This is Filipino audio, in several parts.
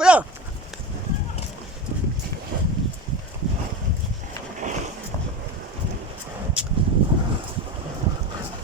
kuya.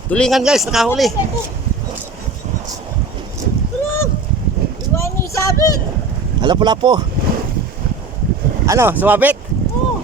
Tulingan guys, nakahuli. Iwan niyo sabit. Lapo-lapo. Ano, sumabit? Oo.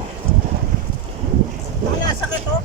Kaya sakit oh.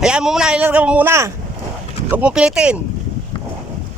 Hayaan mo muna, ilarga mo muna. Huwag mong pilitin.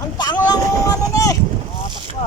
Ang tango lang ng ano na eh. Takpa.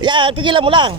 Yan, pigilan mo lang.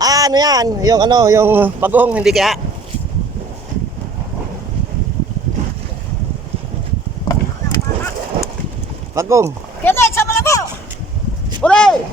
Ah, ano yan? Yung pagong, hindi kaya? Pagong. Kenneth, sama na po. Ure!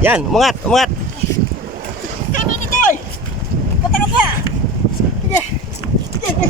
Yan, umangat, umangat. Kami nito eh. Punta ka pa. Sige. Sige.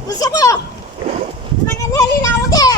Gusto mo? Nanganali na ako di!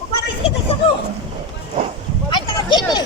Pagpatis kita sa mo! Ay, taka-chiki!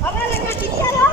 Para lang natin yan, ha?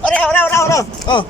Ora. Oh.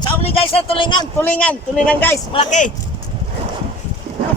Sauli guys, tulingan guys, malaki.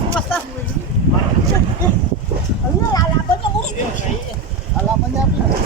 Basta! Ano na, lalaban niya ulit! Lalaban niya ulit!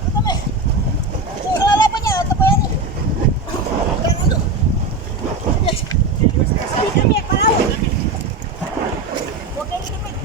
Ito kami! Ito lalaban niya, ito pa yan eh! Ito ano? Sabi kami, paraw! Huwag kayo lumit!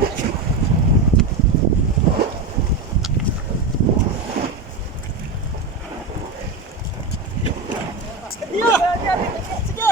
Sige!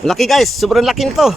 Laki guys, sobrang laki nito.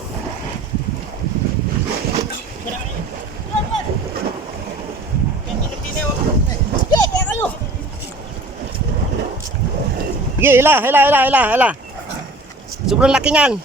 Sige, kaya kayo! Sige, hila. Sobrang laki niyan.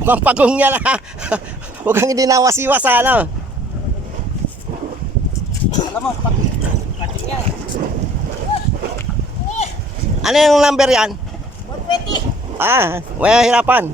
Mukhang pagong niya na. Huwag kang hindi nawasiwas sa ano. Alam mo, pating yan. Ano yung number yan? 120! Ah, wala hirapan.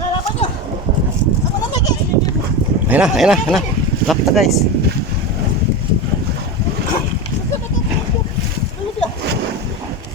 Lalaban niyo! Ako na lagi! Ayun na. Lapit na guys.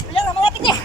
Bilang na, malapit niya!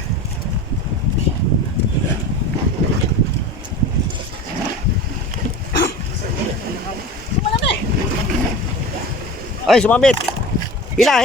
Sumalami! Ay, sumambit. Hila.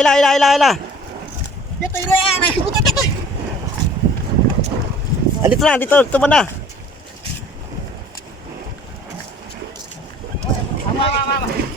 Dito yung raya, nahibutan dito! Dito banda.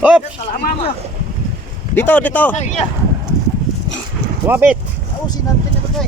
Hop! Dito. Sumabit. Oo, sinabi niya ba ito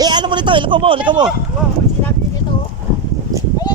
Eh, ano mo dito? Liko mo. Oo, sinabi niya dito.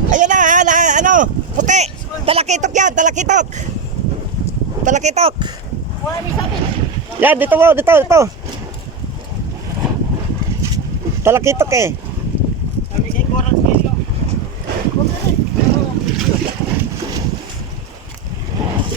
Ayun na, ano? Puti. Talakitok yan, talakitok. Wala may sabi. Yan, dito. Talakitok eh. Sabi kay Coral Kilo.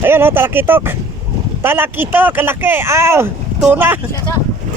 Ayun oh, talakitok. Ang laki. Tuna.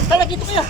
Talagito kayo.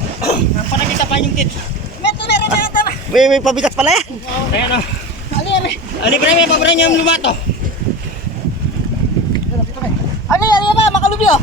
Panakita pa yung kit. Meron na yata ba? May pabigat pala yan. Ayan o. Ali. Ano pa rin, paboran niyo yung lumato. Ali ba? Makalubyo.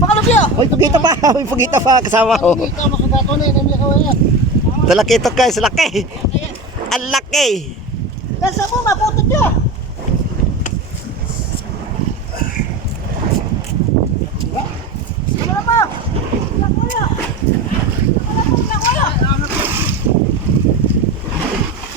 Pakalubyo. May pugita pa. May pugita pa kasama ko. Ikaw makagato na yun. Yan. Talakitok guys, laki. Ang laki. Kasa mo, maputot nyo. Ano ba?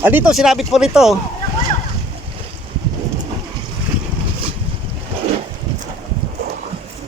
Wala. Dito, sinabit po nito.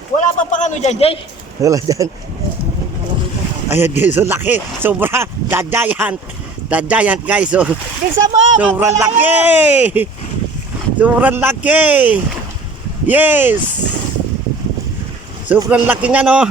Wala pa pang ano dyan, Jay? Wala dyan. Ayan guys, ang laki. Sobra. The giant. The giant guys. Oh. Kasa mo, Sobrang laki. Sobrang laki. Yes. Sobrang laki nga no.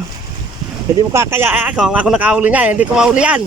Hindi mo kakaya. Ako nakahuli niya. Hindi ko mahuli yan.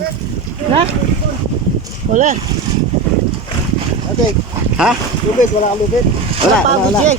Na? Wala. Ate, Ha? lubid. Wala kang lubid. Wala. Napagod, Jay.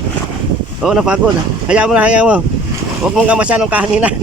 Oo, napagod. Hayaan mo na, hayaan mo. Huwag mong nga masyadong kahaниnan.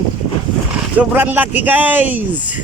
Sobrang laki guys.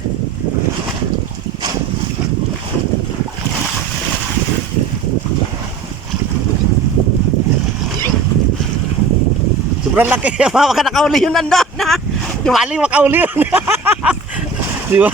Sobrang laki. Baka nakauli yun nandun. Di bali makauli yun. Di ba?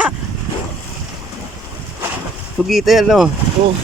Pugita yan no. Oh.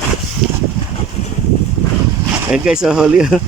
Ayan guys, huli yun.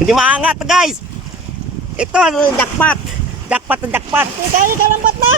Hindi maangat guys. Ito, jackpot. Jackpot na jackpot. Tayo kalambat na.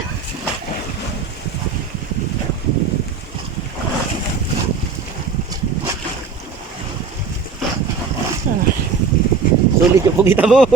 Sulit yung pugita mo.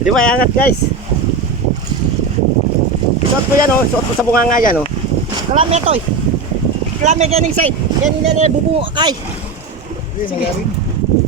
Hindi maangat guys. Suot ko yan oh. Suot ko sa bunganga yan oh. Kalami ito eh. Kalami ganing side. Ganing na bubu kay. Sige.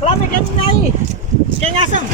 Kalami ganing na eh. Kaya ngasang.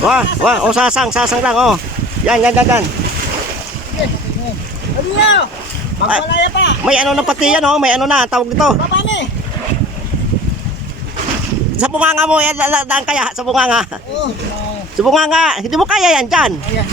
Wah, wah, oh sasang lang oh. Yan. Ano nyo? Magpalaya pa. May ano na pati yan oh. May ano na, tawag dito. Baba na eh. Sa bunganga mo, yan, daan kaya sa bunganga. Oh. Sa bunganga, hindi mo kaya yan dyan. Ayan.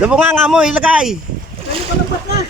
Sa bunganga mo, ilagay. Tayo kalambat na.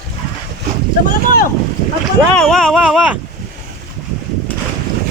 Sama na mo yun. Magpalaya. Wah.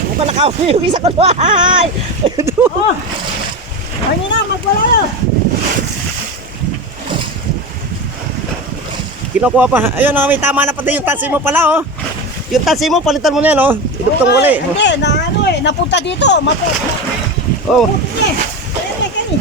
Mukhang nakahuli yung isa ko. Ay! Oh. Ay na, magpalaya. Kinukuha pa. Ayun oh, may tama na pati yung tansi mo pala oh. Yung tansi mo, palitan mo na yan oh. Idugtong uli. Hindi, na ano eh. Napunta dito. Oh. Maputin eh. Ayan eh, kani.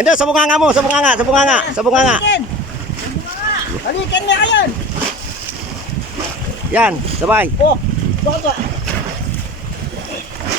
Hindi, sa bunganga mo, sa bunganga. Halikan. Halikan niya kayan. Yan, sabay. Oh, baka.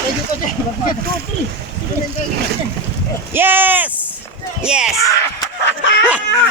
Pwede ko dyan. 1, 2, 3. Yes! Yes!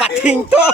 Pating to!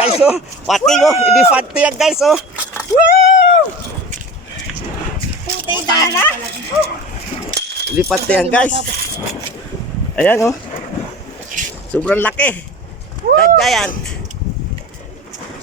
Guys oh, pating oh. Hindi fante yan guys oh. Woo! Putay dala. Hindi fante yan guys. Ayan oh. Sobrang laki. The giant.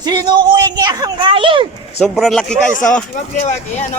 Sino ko yung kayang kaya? Sobrang laki guys oh. Wagi, ano?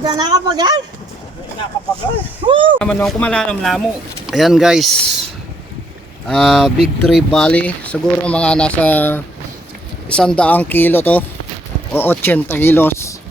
Diyan nakapagal? Nakapagal. Naman nung kumalalam-lamo. Ayan guys, Big Tree Valley, siguro mga nasa 100 kilo to o 80 kilos.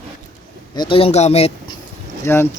Ito yung gamit. Ayan,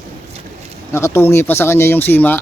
nakatungi pa sa kanya yung sima.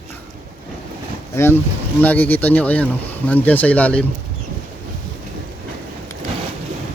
Ayan, kung nakikita nyo, ayan oh, nandyan sa ilalim.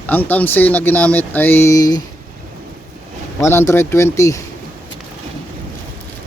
Ang tansi na ginamit ay 120.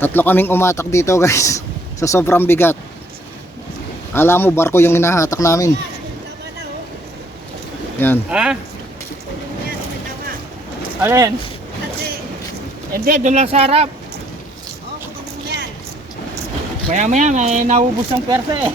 Tatlo kaming umatak dito guys sa sobrang bigat. Alam mo, barko yung hinahatak namin. Yan. Ha? Alin? Hindi, doon lang sa harap. Maya-maya may naubos ng persa eh.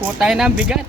Putay na ang bigat.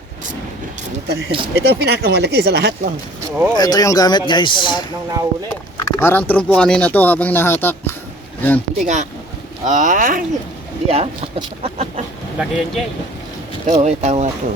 Ito yung pinakamalaki sa lahat no. Oo, Ito yung gamit, guys. Sa lahat ng nahuli. Parang trumpo kanina to habang hinahatak. Yan. Hindi nga. Hindi ah. Laki yan, Jay. Ito, may tawa to.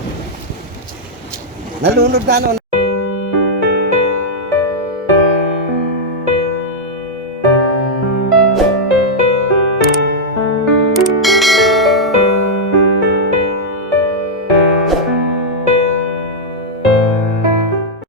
Nalunod na ano.